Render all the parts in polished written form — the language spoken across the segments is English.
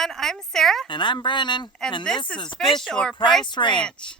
everyone, I'm Sarah. And I'm Brandon. And this is Fish or Price Ranch.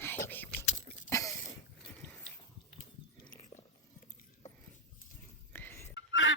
Hi, baby.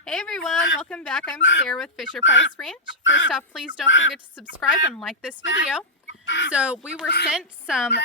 Hey everyone, welcome back. I'm Sarah with Fish or Price Ranch. First off, please don't forget to subscribe and like this video. So we were sent some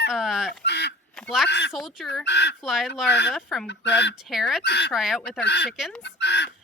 black soldier fly larvae from GrubTerra to try out with our chickens.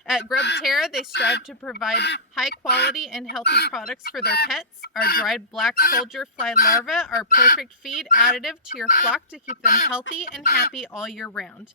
At GrubTerra, they strive to provide high quality and healthy products for their pets. Our dried black soldier fly larvae are perfect feed additive to your flock to keep them healthy and happy all year round.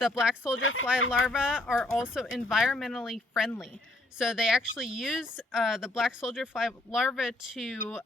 The black soldier fly larvae are also environmentally friendly. So they actually use the black soldier fly larvae to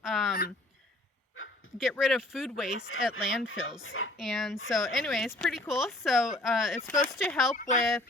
get rid of food waste at landfills. And so anyway, it's pretty cool. So it's supposed to help with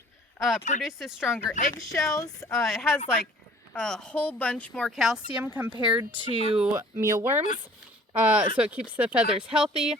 produces stronger eggshells. It has like a whole bunch more calcium compared to mealworms. So it keeps the feathers healthy.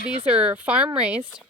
These are farm raised.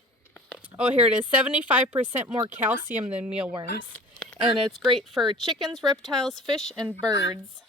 Oh, here it is, 75% more calcium than mealworms. And it's great for chickens, reptiles, fish, and birds.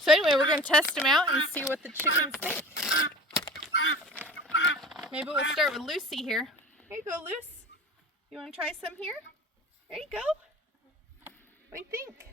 So anyway, we're going to test them out and see what the chickens think. Maybe we'll start with Lucy here. Here you go, Luce. You want to try some here? There you go. What do you think?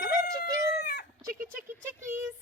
Come on, chickens. Chicky, chickies.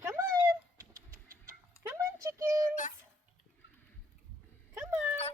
Come on. Come on, chickens. Come on.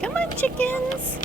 Come on, chickens.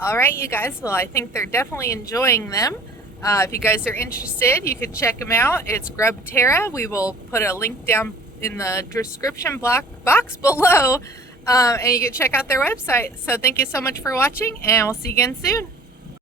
All right, you guys, well, I think they're definitely enjoying them. If you guys are interested, you could check them out. It's GrubTerra. We will put a link down in the description box below, and you can check out their website. So thank you so much for watching, and we'll see you again soon.